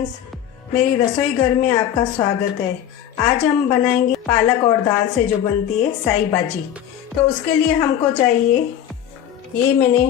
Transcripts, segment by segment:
Friends, मेरी रसोई घर में आपका स्वागत है। आज हम बनाएंगे पालक और दाल से जो बनती है साई भाजी। तो उसके लिए हमको चाहिए, ये मैंने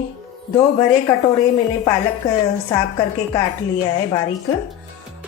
2 बड़े कटोरे मैंने पालक साफ करके काट लिया है बारीक,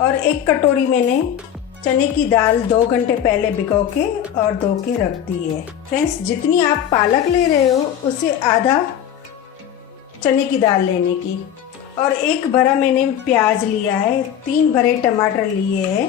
और 1 कटोरी मैंने चने की दाल 2 घंटे पहले भिगो के और धो के रख दी है। फ्रेंड्स, जितनी आप पालक ले रहे हो उससे आधा चने की दाल लेने की। और 1 बड़ा मैंने प्याज लिया है, 3 बड़े टमाटर लिए हैं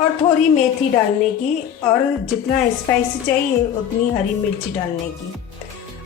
और थोड़ी मेथी डालने की, और जितना स्पाइसी चाहिए उतनी हरी मिर्ची डालने की।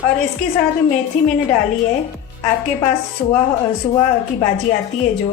और इसके साथ मेथी मैंने डाली है, आपके पास सुआ की भाजी आती है जो,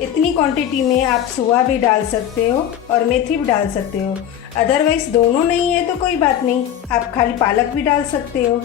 इतनी क्वांटिटी में आप सुआ भी डाल सकते हो और मेथी भी डाल सकते हो। अदरवाइज़ दोनों नहीं है तो कोई बात नहीं, आप खाली पालक भी डाल सकते हो।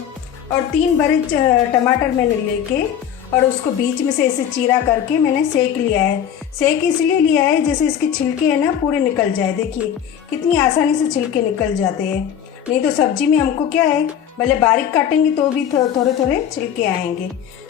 और 3 बड़े टमाटर मैंने लेके और उसको बीच में से ऐसे चीरा करके मैंने सेक लिया है। सेक इसलिए लिया है जैसे इसके छिलके है ना पूरे निकल जाए। देखिए कितनी आसानी से छिलके निकल जाते हैं, नहीं तो सब्जी में हमको क्या है, भले बारीक काटेंगे तो भी थोड़े थोड़े छिलके आएंगे।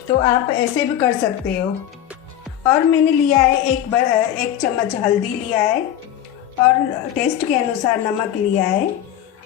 तो आप ऐसे भी कर सकते हो। और मैंने लिया है 1 चम्मच हल्दी लिया है, और टेस्ट के अनुसार नमक लिया है,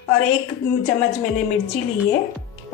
और 1 चम्मच मैंने मिर्ची ली है,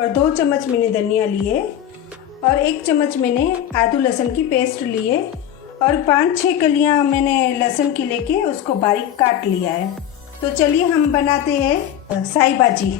और 2 चम्मच मैंने धनिया लिए, और 1 चम्मच मैंने आदू लहसुन की पेस्ट ली है, और 5-6 कलियां मैंने लहसुन की लेके उसको बारीक काट लिया है। तो चलिए हम बनाते हैं साई भाजी।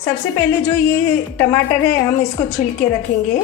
सबसे पहले जो ये टमाटर है हम इसको छिलके रखेंगे,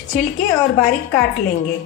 छिलके और बारीक काट लेंगे।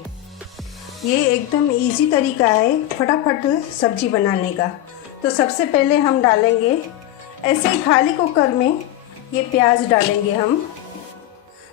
ये एकदम इजी तरीका है फटाफट सब्जी बनाने का। तो सबसे पहले हम डालेंगे ऐसे ही खाली कुकर में, ये प्याज डालेंगे, हम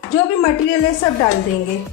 जो भी मटेरियल है सब डाल देंगे,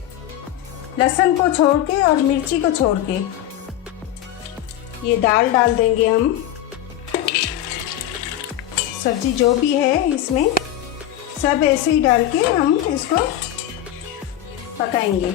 लहसुन को छोड़ के और मिर्ची को छोड़ के। ये दाल डाल देंगे हम, सब्जी जो भी है इसमें सब ऐसे ही डाल के हम इसको पकाएंगे।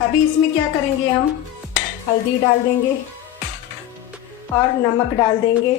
अभी इसमें क्या करेंगे, हम हल्दी डाल देंगे और नमक डाल देंगे,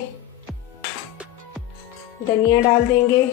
धनिया डाल देंगे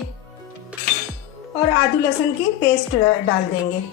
और आदू लहसुन की पेस्ट डाल देंगे।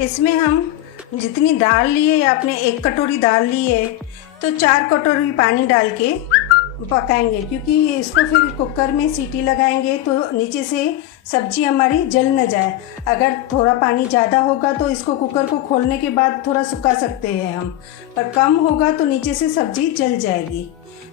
इसमें हम जितनी दाल लिए, आपने 1 कटोरी दाल ली है तो 4 कटोरी पानी डाल के पकाएंगे, क्योंकि इसको फिर कुकर में सीटी लगाएंगे तो नीचे से सब्जी हमारी जल न जाए। अगर थोड़ा पानी ज़्यादा होगा तो इसको कुकर को खोलने के बाद थोड़ा सुखा सकते हैं हम, पर कम होगा तो नीचे से सब्जी जल जाएगी।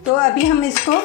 तो अभी हम इसको,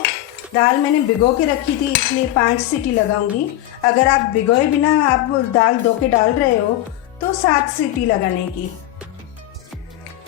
दाल मैंने भिगो के रखी थी इसलिए 5 सीटी लगाऊंगी। अगर आप भिगोए बिना आप दाल धो के डाल रहे हो तो 7 सीटी लगाने की।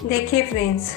देखिए फ्रेंड्स,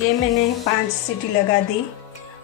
ये मैंने 5 सीटी लगा दी।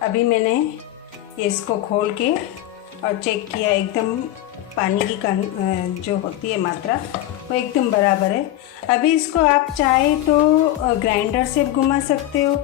अभी मैंने इसको खोल के और चेक किया, एकदम पानी की जो होती है मात्रा वो एकदम बराबर है। अभी इसको आप चाहे तो ग्राइंडर से घुमा सकते हो,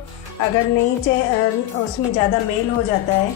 अगर नहीं चाहे उसमें ज़्यादा मेल हो जाता है,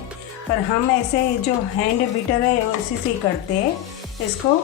पर हम ऐसे जो हैंड बीटर है उसी से ही करते हैं, इसको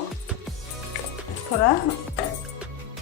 थोड़ा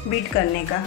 बीट करने का।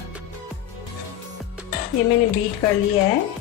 ये मैंने बीट कर लिया है,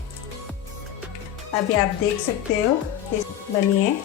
अभी आप देख सकते हो इस बनी है।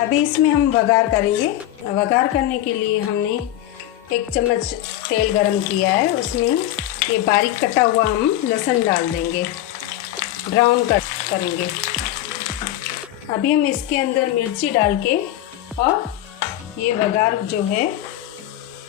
अभी इसमें हम वघार करेंगे। वघार करने के लिए हमने 1 चम्मच तेल गरम किया है, उसमें ये बारीक कटा हुआ हम लहसुन डाल देंगे, ब्राउन करेंगे। अभी हम इसके अंदर मिर्ची डाल के और ये वघार जो है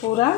पूरा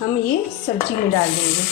हम ये सब्जी में डाल देंगे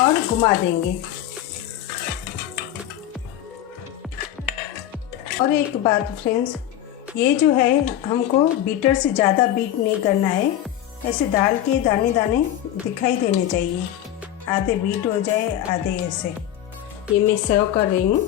और घुमा देंगे। और एक बात फ्रेंड्स, ये जो है हमको बीटर से ज़्यादा बीट नहीं करना है, ऐसे दाल के दाने दाने दिखाई देने चाहिए, आधे बीट हो जाए आधे ऐसे। ये मैं सर्व कर रही हूँ।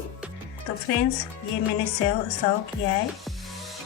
तो फ्रेंड्स, ये मैंने सर्व किया है,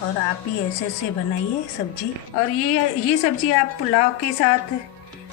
और आप भी ऐसे ऐसे बनाइए सब्जी। और ये सब्जी आप पुलाव के साथ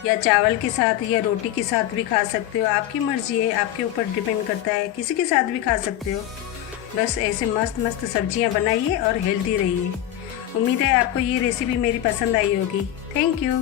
या चावल के साथ या रोटी के साथ भी खा सकते हो, आपकी मर्ज़ी है, आपके ऊपर डिपेंड करता है, किसी के साथ भी खा सकते हो। बस ऐसे मस्त मस्त सब्जियां बनाइए और हेल्दी रहिए। उम्मीद है आपको ये रेसिपी मेरी पसंद आई होगी। Thank you.